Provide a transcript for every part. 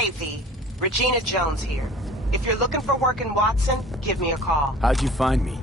Hey, V. Regina Jones here. If you're looking for work in Watson, give me a call. How'd you find me?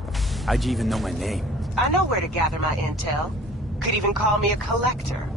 How'd you even know my name? I know where to gather my intel. Could even call me a collector.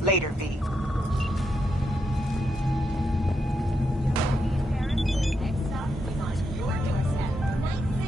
Later, V.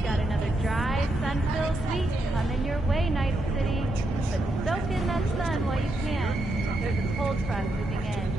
Got another dry, sun-filled week coming your way, Night City. But soak in that sun while you can. There's a cold front moving in.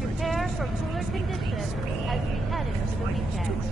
Prepare for cooler conditions as we head into the weekend.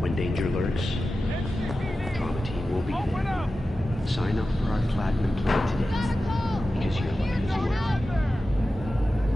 When danger lurks, Trauma Team will be there. Sign up for our Platinum plan today, because your life is worth it.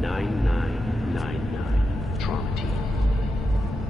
9999 Trauma Team.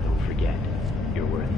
Don't forget, you're worth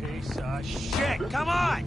it. Piece of shit! Come on!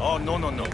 Oh, no.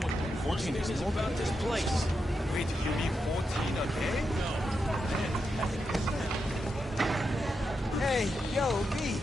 14 is about this place. Wait, you mean 14 a day? No. Hey, yo, V.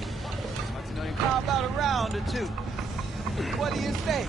How about a round or two? What do you say?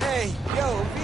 Hey, yo, V.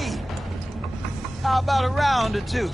How about a round or two?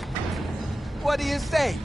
What do you say?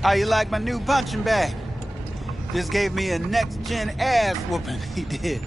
How you like my new punching bag? Just gave me a next-gen ass whooping, he did.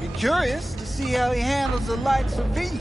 Be curious to see how he handles the likes of V.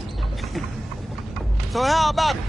So how about it?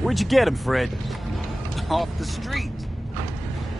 Where'd you get him, Fred? Off the street.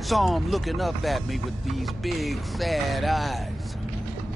Saw him looking up at me with these big, sad eyes.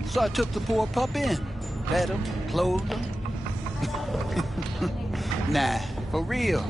So I took the poor pup in. Fed him, clothed him. Nah, for real.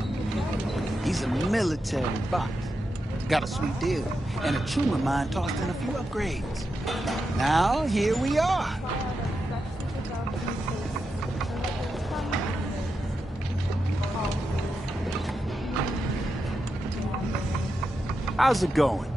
He's a military bot. Got a sweet deal. And a tumor mine tossed in a few upgrades. Now, here we are. How's it going?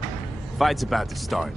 Fight's about to start.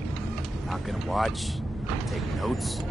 Not gonna watch? Take notes?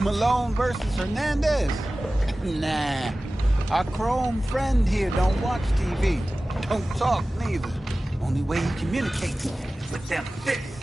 Malone versus Hernandez? Nah. Our chrome friend here don't watch TV. Don't talk neither. Only way he communicates is with them fists.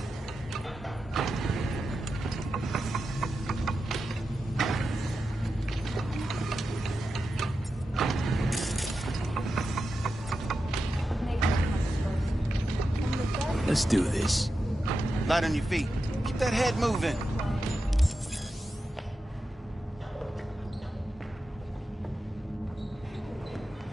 Let's do this. Light on your feet. Keep that head moving.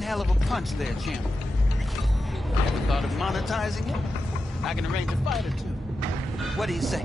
Hell of a punch there, champ. Ever thought of monetizing it? I can arrange a fight or two. What do you say?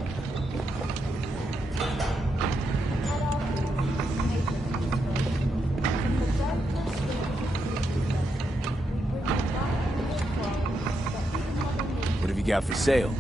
What have you got for sale?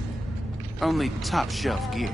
Only top shelf gear.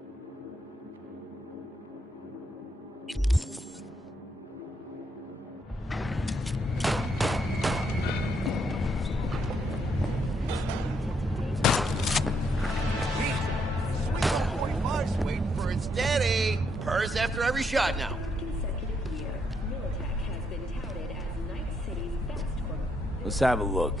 purse after every shot now. Consecutive year, Militech has been touted as Night City's best for Let's have a look.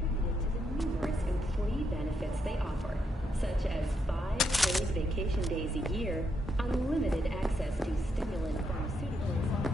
attributed to the numerous employee benefits they offer, such as 5 paid vacation days a year, unlimited access to stimulant pharmaceuticals,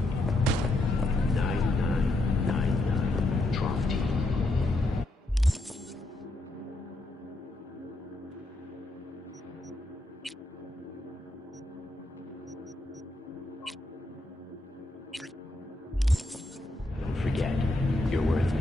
9999 Troph Team. Don't forget, you're worth it.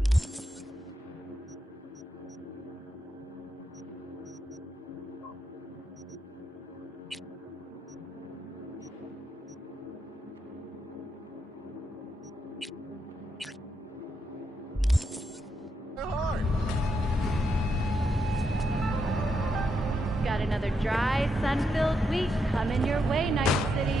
Got another dry, sun-filled week coming your way, Night City.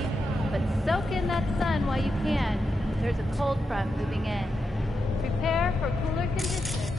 But soak in that sun while you can. There's a cold front moving in. Prepare for cooler conditions.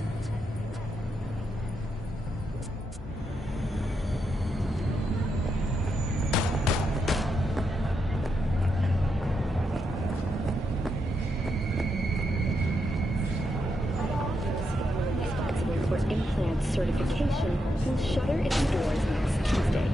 responsible for implant certification will shutter its doors next Tuesday.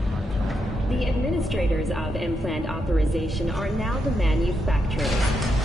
The administrators of implant authorization are now the manufacturers,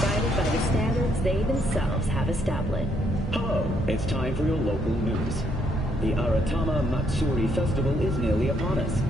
guided by the standards they themselves have established. Hello, it's time for your local news. The Aratama Matsuri Festival is nearly upon us.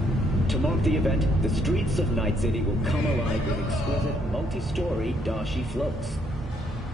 To mark the event, the streets of Night City will come alive with exquisite multi-story dashi floats.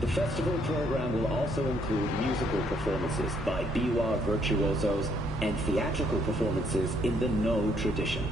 The festival program will also include musical performances by biwa virtuosos and theatrical performances in the No tradition.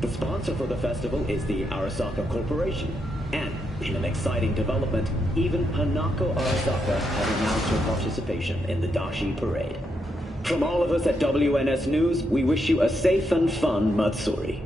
The sponsor for the festival is the Arasaka Corporation, and in an exciting development, even Hanako Arasaka has announced her participation in the Dashi Parade. From all of us at WNS News, we wish you a safe and fun Matsuri.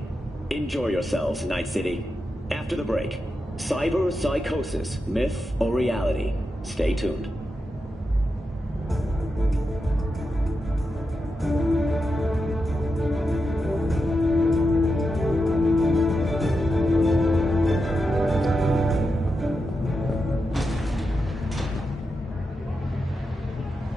Enjoy yourselves, Night City. After the break, cyber psychosis, myth or reality? Stay tuned.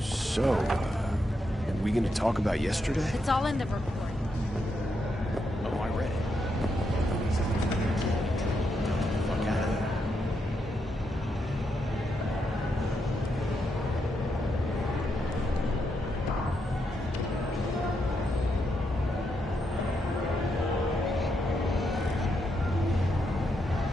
So, are we gonna talk about yesterday? It's all in the report. Oh, I read it. Fuck out of there.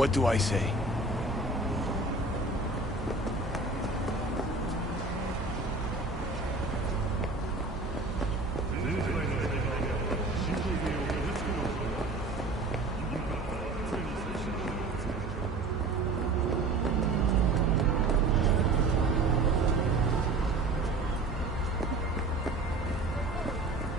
What do I say?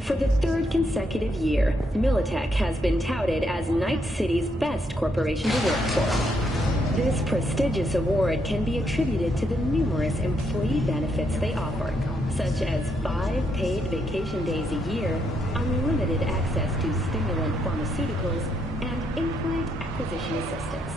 For the third consecutive year, Militech has been touted as Night City's best corporation to work for. This prestigious award can be attributed to the numerous employee benefits they offer, such as 5 paid vacation days a year, unlimited access to stimulant pharmaceuticals, and implant acquisition assistance.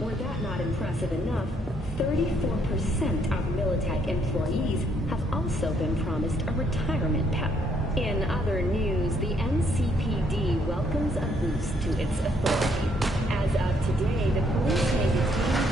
Were that not impressive enough, 34% of Militech employees have also been promised a retirement path. In other news, the NCPD welcomes a boost to its authority. As of today, the police may detain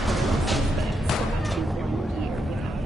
criminal suspects for up to 1 year without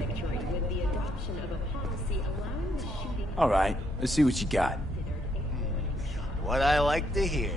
victory, with the adoption of a policy allowing the shooting. All right, let's see what you got. What I like to hear.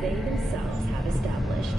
they themselves have established.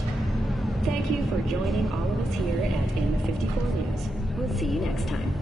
Thank you for joining all of us here at In the 54 News. We'll see you next time.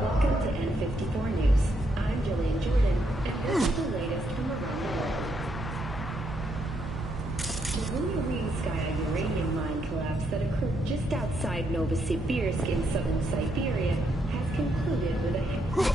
Welcome to N54 News. I'm Jillian Jordan, and this is the latest from around the world. The Ruyarinskaya uranium mine collapse that occurred just outside Novosibirsk in southern Siberia has concluded with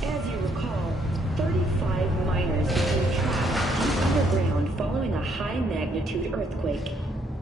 as you recall, 35 miners became trapped deep underground following a high-magnitude earthquake.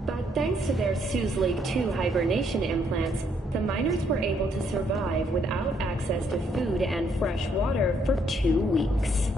But thanks to their Suez Lake 2 hibernation implants, the miners were able to survive without access to food and fresh water for 2 weeks.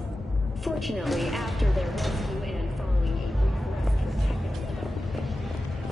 Fortunately, after their rescue and following a brief rest for technical...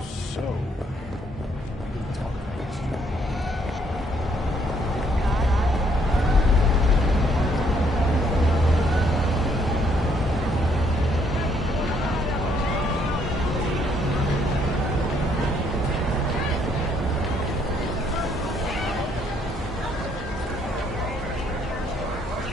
So, we can talk about this.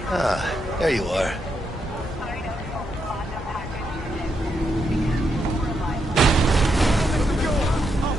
Ah, there you are.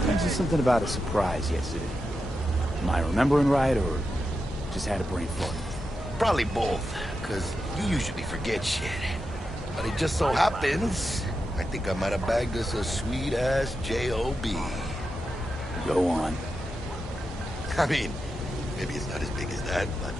Mentioned something about a surprise yesterday. Am I remembering right, or just had a brain fart? Probably both, because you usually forget shit. But it just so happens, I think I might have bagged us a sweet-ass J.O.B. Go on. I mean, maybe it's not as big as that, but...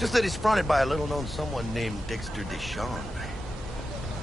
just that it's fronted by a little-known someone named Dexter Deshawn.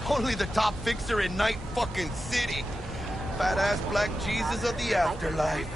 Only the top fixer in Night fucking City. Fat-ass black Jesus of the afterlife.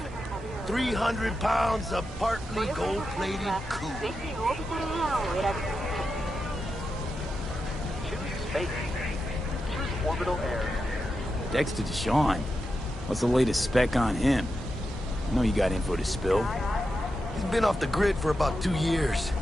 300 pounds of partly gold-plated coup. Dexter Deshawn? What's the latest spec on him? I know you got info to spill. He's been off the grid for about 2 years.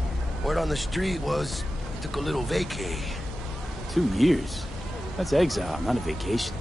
Word on the street was he took a little vacay. 2 years? That's exile, not a vacation.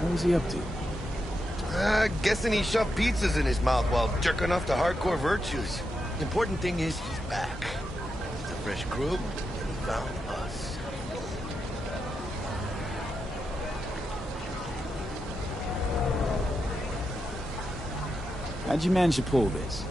What was he up to? Guessing he shoved pizzas in his mouth while jerking off to hardcore virtues. The important thing is he's back. It's a fresh crew, and he found us. How'd you manage to pull this?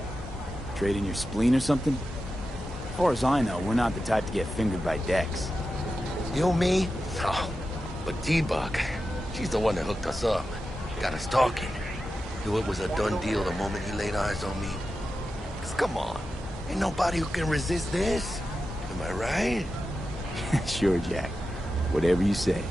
Trade in your spleen or something? As far as I know, we're not the type to get fingered by Dex. You, me? Oh, but T-Bug, she's the one that hooked us up. Got us talking. Knew it was a done deal the moment he laid eyes on me. 'Cause come on, ain't nobody who can resist this. Am I right? Sure, Jack. Whatever you say.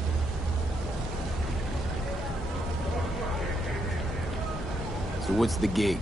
So what's the gig?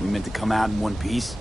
We meant to come out in one piece?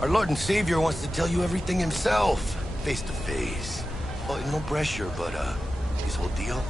Our Lord and Savior wants to tell you everything himself, face to face. Oh, no pressure, but his whole deal,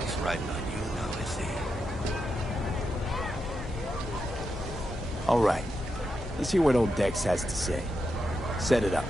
he's riding on you now, is he? All right. Let's hear what old Dex has to say. Set it up.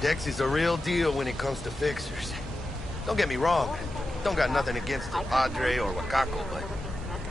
Dex is a real deal when it comes to fixers. Don't get me wrong. Don't got nothing against the Padre or Wakako, but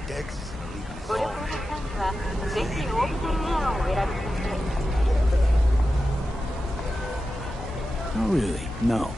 Dex is in a league of his own. Oh, really? No.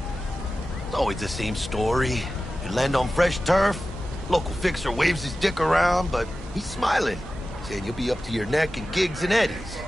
It's always the same story. You land on fresh turf, local fixer waves his dick around, but he's smiling, saying you'll be up to your neck in gigs and eddies.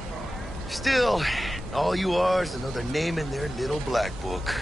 Still, all you are is another name in their little black book.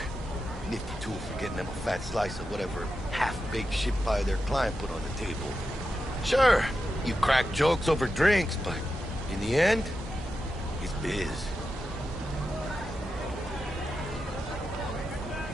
Nifty tool for getting them a fat slice of whatever half-baked shit pie their client put on the table. Sure, you crack jokes over drinks, but in the end, it's biz.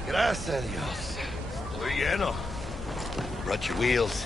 Gracias, Dios. Estoy lleno. Brought your wheels.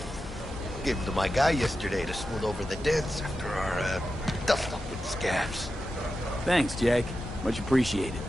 Gave them to my guy yesterday to smooth over the dents after our, dust up with scabs. Thanks, Jack. Much appreciated.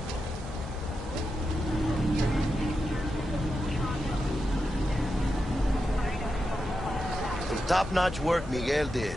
Some top-notch work Miguel did.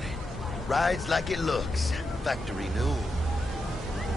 Rides like it looks. Factory new.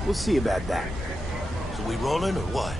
We'll see about that. So we rolling or what?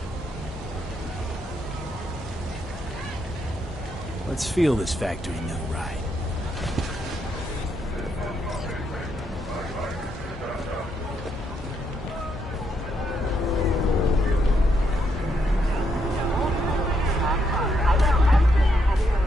Let's feel this factory nut ride.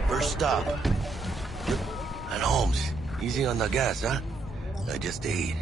First stop. And Holmes, easy on the gas, huh? I just ate.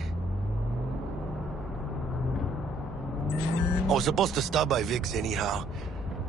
I was supposed to stop by Vic's anyhow.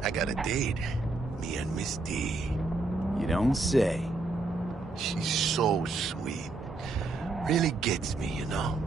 I got a date. Me and Misty. You don't say. She's so sweet. Really gets me, you know?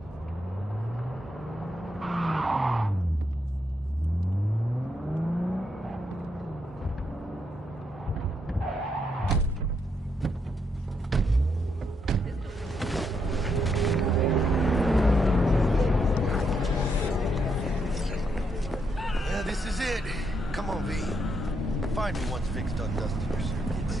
Find me once Vic's done dusting your circuits.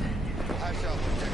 I shall protect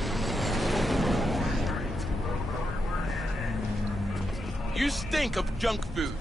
you. You stink of junk food.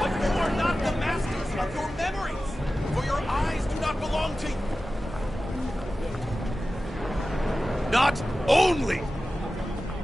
But you are not the masters of your memories, for your eyes do not belong to you. Not only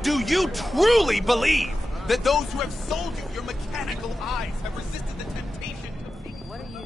do you truly believe that those who have sold you your mechanical eyes have resisted the temptation to... What are you...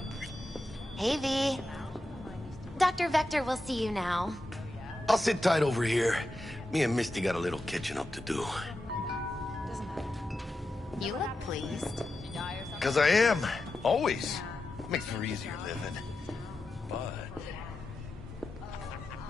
Hey, V. Dr. Vector will see you now. I'll sit tight over here. Me and Misty got a little catching up to do. You look pleased. 'Cause I am. Always. Makes for easier living. But...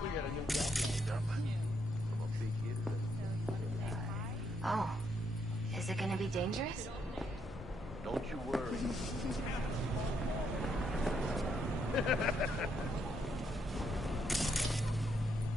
we got a new job lined up. Oh. Is it gonna be dangerous? Don't you worry.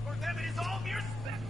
For them it is all mere spec.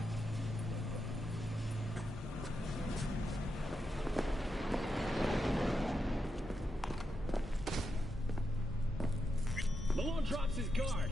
Malone drops his guard.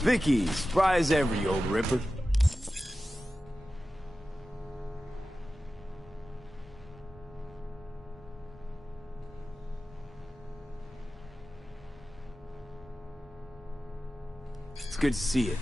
Vicky, spry as ever, you old ripper. It's good to see you.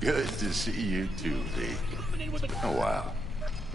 Good to see you too, V. Oh, wow.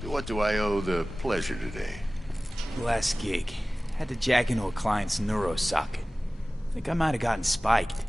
What do I owe the pleasure today? Last gig. Had to jack into a client's neuro socket. Think I might have gotten spiked.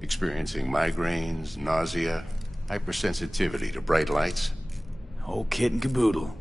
Experiencing migraines, nausea, hypersensitivity to bright lights? Whole kit and caboodle.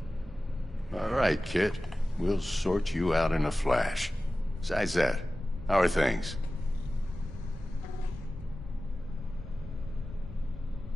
All right, Kit. We'll sort you out in a flash. Besides that, how are things?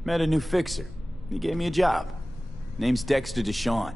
Met a new fixer. He gave me a job. Name's Dexter Deshawn.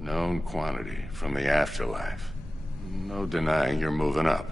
Known quantity from the afterlife. No denying you're moving up.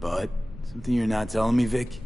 But, something you're not telling me, Vic?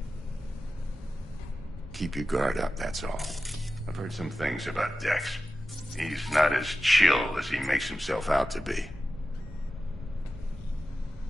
Keep your guard up, that's all. I've heard some things about Dex. He's not as chill as he makes himself out to be.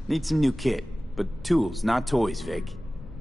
Need some new kit, but tools, not toys, Vic.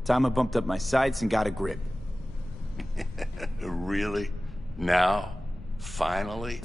Time I bumped up my sights and got a grip. Really? Now? Finally?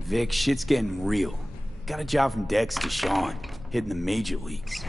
Vic, shit's getting real. Got a job from Dex Deshawn, hitting the major leagues.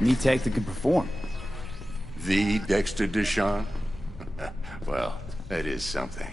Need tech that can perform. The Dexter Deshawn? Well, that is something.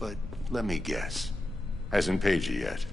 But let me guess. Hasn't paid you yet.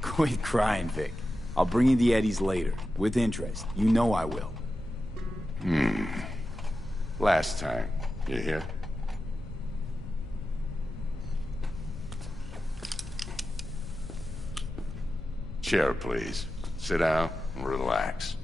Quit crying, Vic. I'll bring you the eddies later, with interest. You know I will. Last time. You hear? Chair, please. Sit down and relax.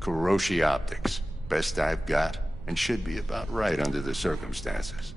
Kuroshi Optics. Best I've got, and should be about right under the circumstances.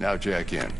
Now jack in.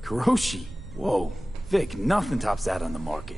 Kuroshi? Whoa. Vic, nothing tops that on the market.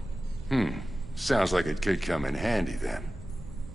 Sounds like it could come in handy then.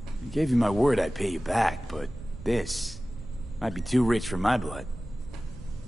I gave you my word I'd pay you back, but this might be too rich for my blood.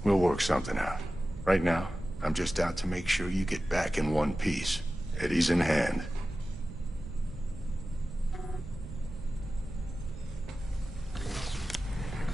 We'll work something out. Right now, I'm just out to make sure you get back in one piece. Eddie's in hand.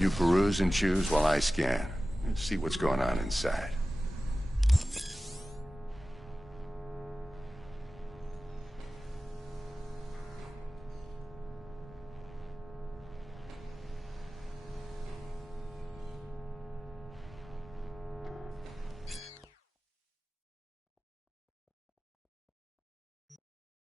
You peruse and choose while I scan. See what's going on inside.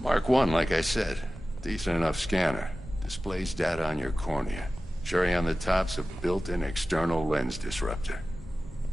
Mark 1, like I said. Decent enough scanner. Displays data on your cornea. Cherry on the top's a built-in external lens disruptor.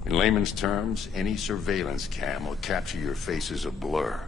In layman's terms, any surveillance cam will capture your face as a blur.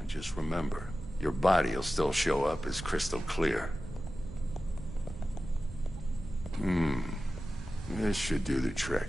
And just remember, your body will still show up as crystal clear. This should do the trick.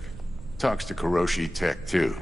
Talks to Kuroshi Tech, too.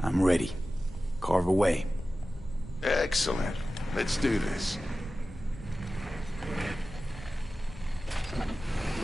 I'm ready. Carve away. Excellent. Let's do this.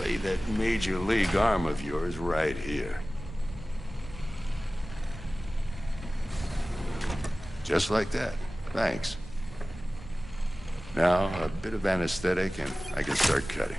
Lay that major league arm of yours right here. Just like that. Thanks. Now, a bit of anesthetic and I can start cutting.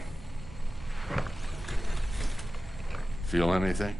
Feel anything?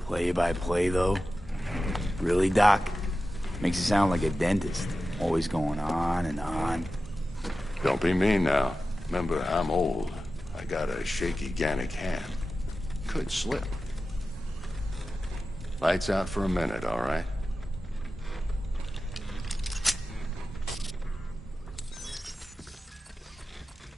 Play by play, though? Really, Doc? Makes you sound like a dentist. Always going on and on. Don't be mean now. Remember, I'm old. I got a shaky Gannic hand. Could slip. Lights out for a minute, all right?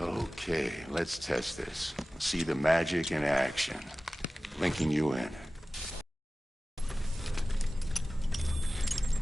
Okay, let's test this. See the magic in action. Linking you in.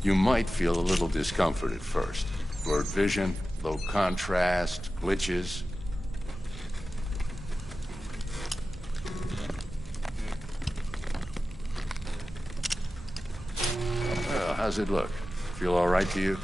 You might feel a little discomfort at first. Blurred vision, low contrast, glitches. Well, how's it look? Feel all right to you?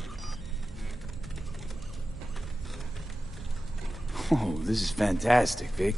Oh, this is fantastic, Vic.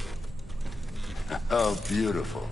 Oh, beautiful.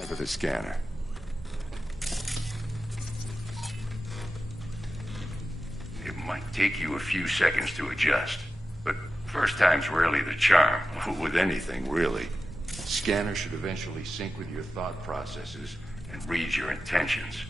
For the scanner. It might take you a few seconds to adjust, but first time's rarely the charm, with anything, really. Scanner should eventually sync with your thought processes and read your intentions.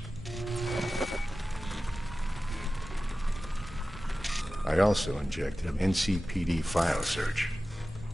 I also injected an NCPD file search.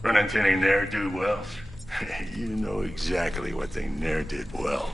Run into any ne'er-do-wells? You know exactly what they ne'er did well.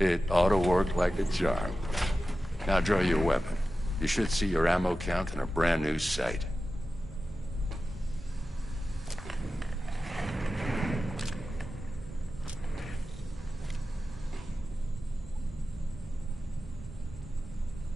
It ought to work like a charm. Now draw your weapon. You should see your ammo count in a brand new sight.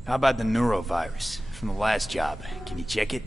How about the neurovirus from the last job? Can you check it?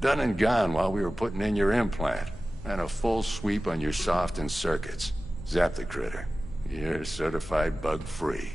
Done and gone while we were putting in your implant. And a full sweep on your soft and circuits. Zap the critter. You're certified bug-free.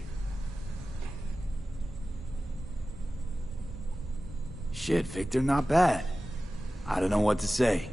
Shit, Victor, not bad. I don't know what to say.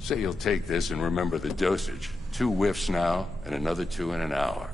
Say you'll take this and remember the dosage. 2 whiffs now, and another 2 in an hour.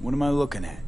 What am I looking at?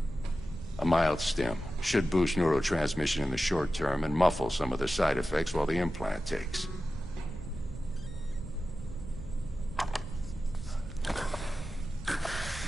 A mild stim. Should boost neurotransmission in the short term and muffle some of the side effects while the implant takes.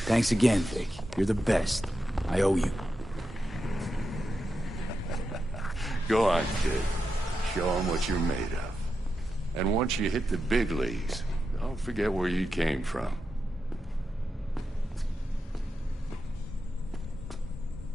Thanks again, Vic. You're the best. I owe you. Go on, kid. Show them what you're made of. And once you hit the big leagues, don't forget where you came from.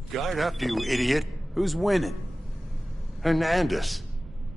Guard up, you idiot. Who's winning? Hernandez.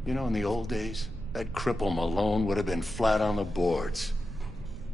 You know, in the old days, that cripple Malone would have been flat on the boards.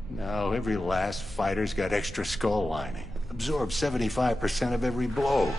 Now, every last fighter's got extra skull lining. Absorbs 75% of every blow.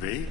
V?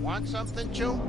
Want something, Joe?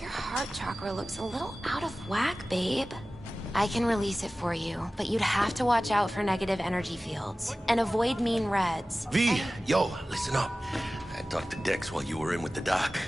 Your heart chakra looks a little out of whack, babe. I can release it for you, but you'd have to watch out for negative energy fields and avoid mean reds. V, yo, listen up. I talked to Dex while you were in with the doc.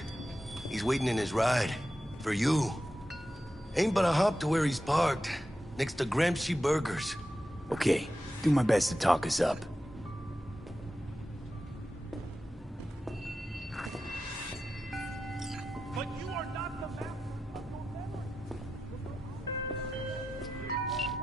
He's waiting in his ride. For you. Ain't but a hop to where he's parked. Next to Gramsci Burgers. Okay, do my best to talk us up.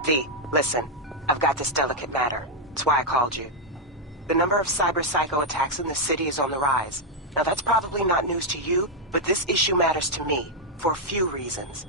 V, listen. I've got this delicate matter. That's why I called you. The number of cyber-psycho attacks in the city is on the rise. Now, that's probably not news to you, but this issue matters to me for a few reasons.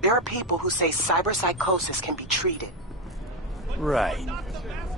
There are people who say cyberpsychosis can be treated. Right.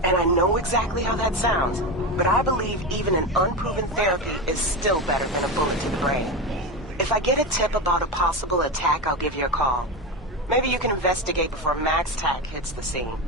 And I know exactly how that sounds, but I believe even an unproven therapy is still better than a bullet to the brain. If I get a tip about a possible attack, I'll give you a call. Maybe you can investigate before Max Tack hits the scene.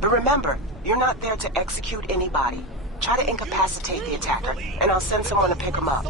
But remember, you're not there to execute anybody. Try to incapacitate the attacker, and I'll send someone to pick him up.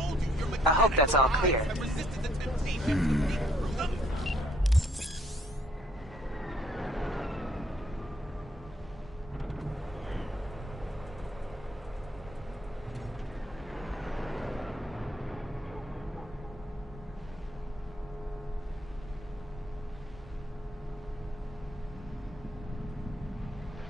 I hope that's all clear.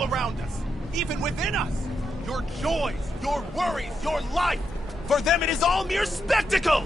all around us, even within us. Your joys, your worries, your life. For them, it is all mere spectacle!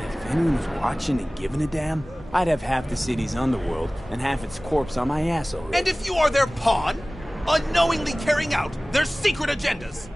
If anyone was watching and giving a damn, I'd have half the city's underworld and half its corpse on my ass already. And if you are their pawn, unknowingly carrying out their secret agendas.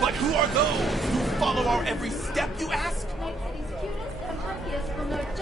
But who are those who follow our every step, you ask?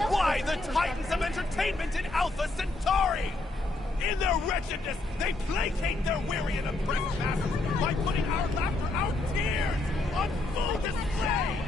Why, the titans of entertainment in Alpha Centauri! In their wretchedness, they placate their weary and oppressed masses by putting our laughter, our tears, on full display!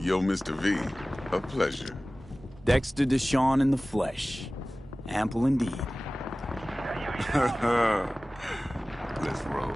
Yo, Mr. V, a pleasure. Dexter Deshawn in the flesh. Ample indeed. Let's roll.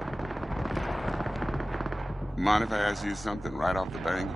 Mind if I ask you something right off the bang?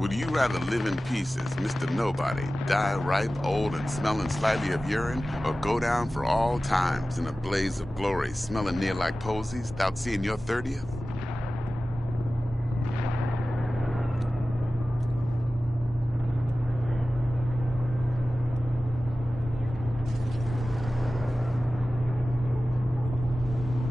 Would you rather live in pieces, Mr. Nobody, die ripe, old, and smelling slightly of urine, or go down for all times in a blaze of glory, smelling near like posies, without seeing your 30th?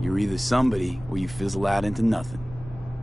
You're either somebody or you fizzle out into nothing.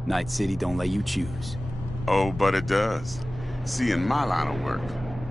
Night City don't let you choose. Oh, but it does. See, in my line of work,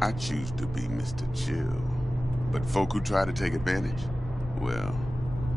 I choose to be Mr. Chill. But folk who try to take advantage, well,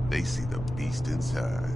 they see the beast inside.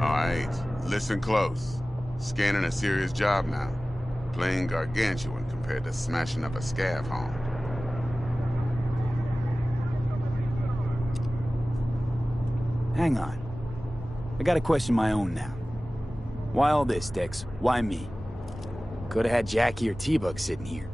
All right, listen close. Scanning a serious job now. Playing gargantuan compared to smashing up a scav home. Hang on. I gotta question my own now. Why all this, Dex? Why me? Could've had Jackie or T-Bug sitting here.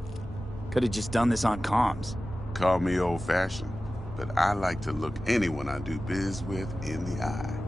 Could've just done this on comms. Call me old-fashioned, but I like to look anyone I do biz with in the eye.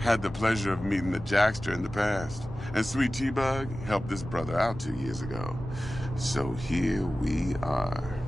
Had the pleasure of meeting the Jackster in the past, and Sweet T-Bug helped this brother out 2 years ago. So here we are.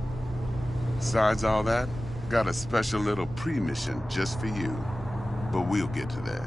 Besides all that, got a special little pre-mission just for you. But we'll get to that.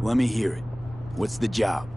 Let me hear it. What's the job?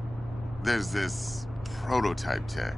There's this prototype tech.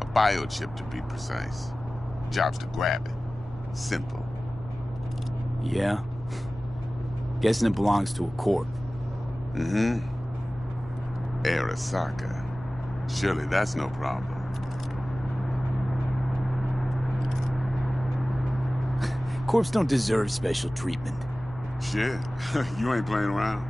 A biochip to be precise. Job's to grab it. Simple. Yeah? Guessing it belongs to a corp. Mm-hmm. Arasaka. Surely that's no problem. Corps don't deserve special treatment. Shit, you ain't playing around.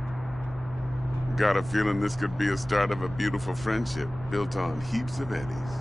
Got a feeling this could be a start of a beautiful friendship built on heaps of eddies.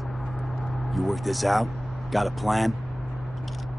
You work this out? Got a plan?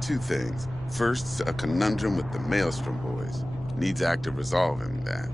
Two things. First, a conundrum with the Maelstrom boys. Needs active resolving that.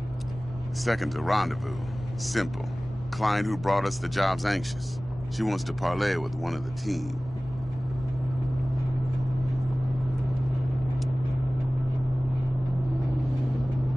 Second, a rendezvous. Simple. Client who brought us the job's anxious. She wants to parlay with one of the team.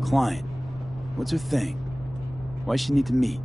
Client. What's her thing? Why she need to meet?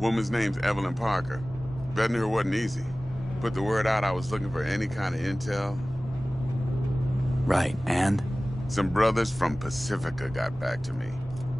Woman's name's Evelyn Parker. Betting her wasn't easy. Put the word out I was looking for any kind of intel. Right, and? Some brothers from Pacifica got back to me.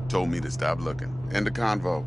Told me to stop looking. End of convo.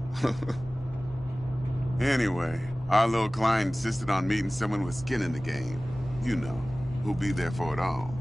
Anyway, our little client insisted on meeting someone with skin in the game. You know, who'll be there for it all.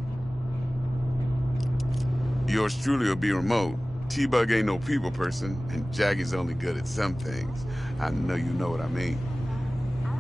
Yours truly will be remote. T-Bug ain't no people person, and Jaggy's only good at some things. I know you know what I mean.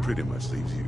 Pretty much leaves you.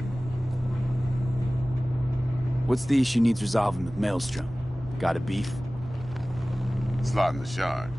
What's the issue needs resolving with Maelstrom? Got a beef? Slot in the shard.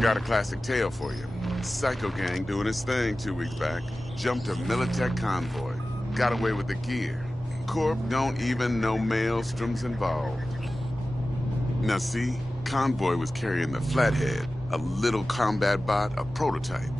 Got a classic tale for you. Psycho gang doing its thing 2 weeks back. Jumped a Militech convoy. Got away with the gear. Corp don't even know Maelstrom's involved. Now see, convoy was carrying the Flathead, a little combat bot, a prototype.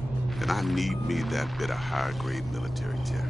And I need me that bit of high-grade military tech.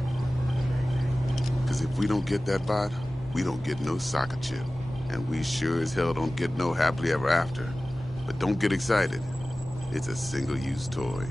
Because if we don't get that bot, we don't get no soccer chip. And we sure as hell don't get no happily ever after. But don't get excited. It's a single-use toy.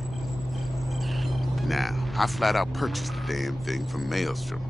Now, I flat out purchased the damn thing from Maelstrom.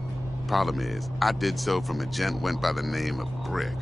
Problem is, I did so from a gent went by the name of Brick.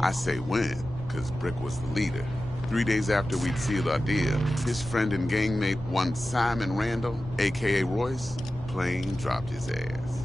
I say when, because Brick was the leader. 3 days after we'd sealed our deal, his friend and gangmate, one Simon Randall, a.k.a. Royce, plain dropped his ass.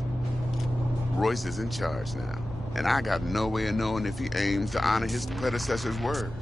Royce is in charge now, and I got no way of knowing if he aims to honor his predecessor's word.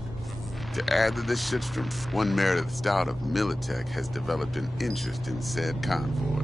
To add to this shitstorm, one Meredith Stout of Militech has developed an interest in said convoy.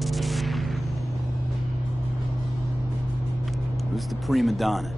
Who's the prima donna?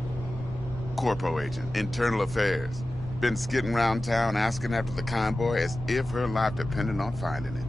Corpo agent, internal affairs. Been skidding around town asking after the convoy as if her life depended on finding it.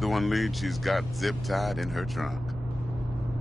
The one lead she's got zip-tied in her trunk.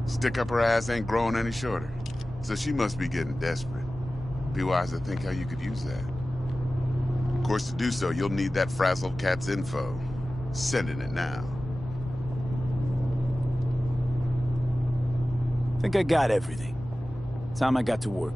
Stick up her ass ain't growing any shorter, so she must be getting desperate. Be wise to think how you could use that. Of course, to do so, you'll need that frazzled cat's info. Sending it now. Think I got everything. Time I got to work.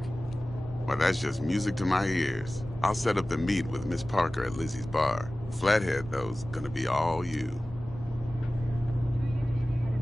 Well, that's just music to my ears. I'll set up the meet with Miss Parker at Lizzie's bar. Flathead, though's gonna be all you.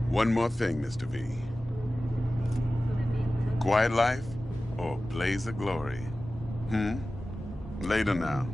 One more thing, Mr. V. Quiet life or blaze of glory? Later now.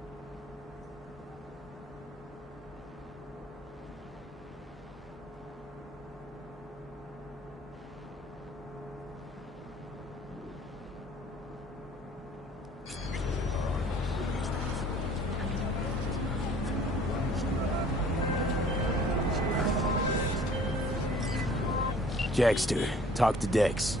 Jackster, talk to Dex.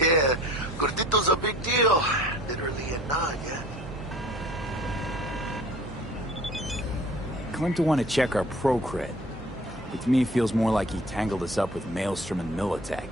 Yeah, Gordito's a big deal. Literally a nanya. Claimed to want to check our pro cred. But to me, it feels more like he tangled us up with Maelstrom and Militech.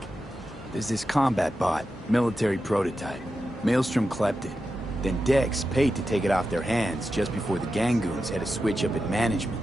There's this combat bot, military prototype. Maelstrom clept it. Then Dex paid to take it off their hands just before the Gangoons had a switch up at management.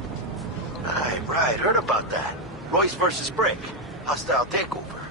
Right, heard about that. Royce versus Brick. Hostile takeover.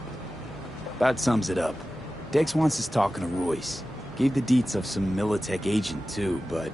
About sums it up. Dex wants us talking to Royce. Gave the deets of some Militech agent too, but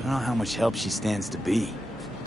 I don't know how much help she stands to be.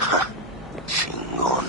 Chingon.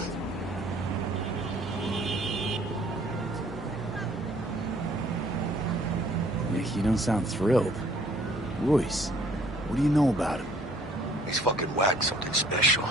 Nick, you don't sound thrilled. Royce, what do you know about him? He's fucking whacked something special.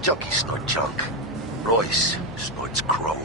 Junkies snort junk. Royce snorts chrome.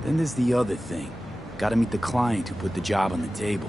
Then there's the other thing. Gotta meet the client who put the job on the table.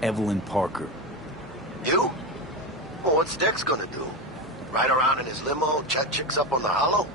Evelyn Parker. You? Well, what's Dex gonna do? Ride around in his limo, chat chicks up on the hollow?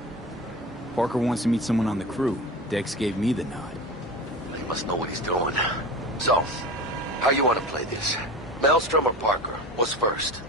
Parker wants to meet someone on the crew. Dex gave me the nod. He must know what he's doing. So, how you want to play this? Maelstrom or Parker? What's first?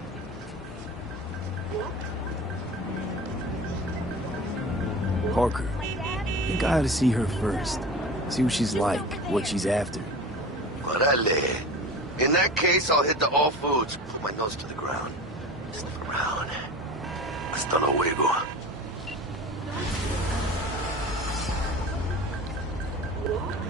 Parker. I think I ought to see her first. See what she's like, what she's after. Orale. In that case, I'll hit the all foods. Put my nose to the ground. Sniff around. Hasta luego.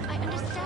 I understand.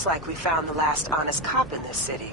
Looks like we found the last honest cop in this city.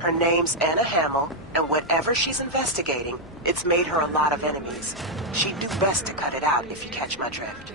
Her name's Anna Hamill, and whatever she's investigating, it's made her a lot of enemies. She'd do best to cut it out, if you catch my drift.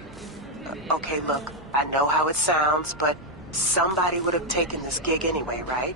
Okay, look, I know how it sounds, but somebody would have taken this gig anyway, right?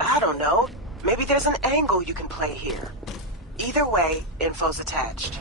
I don't know. Maybe there's an angle you can play here. Either way, info's attached.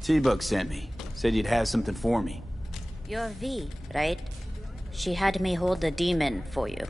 T-Bug sent me. Said you'd have something for me. You're V, right? She had me hold the demon for you.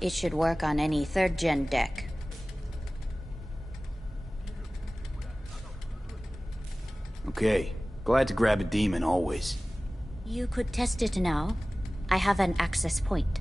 It should work on any 3rd-gen deck. Okay. Glad to grab a demon, always. You could test it now. I have an access point.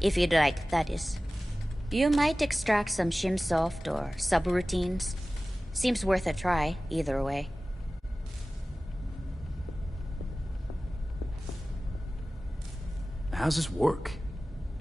If you'd like, that is. You might extract some shimsoft or subroutines. Seems worth a try, either way. How's this work?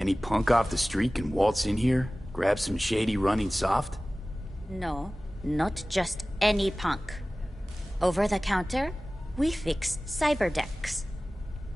Any punk off the street can waltz in here, grab some shady running soft? No, not just any punk. Over the counter, we fix cyber decks.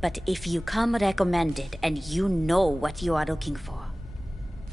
But if you come recommended and you know what you are looking for,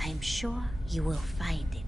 I'm sure you will find it.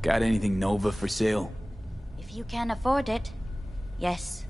Got anything Nova for sale? If you can afford it, yes.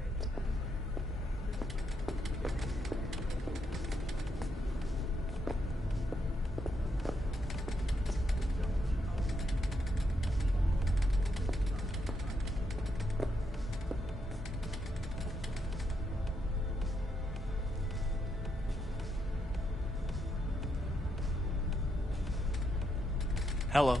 Hello.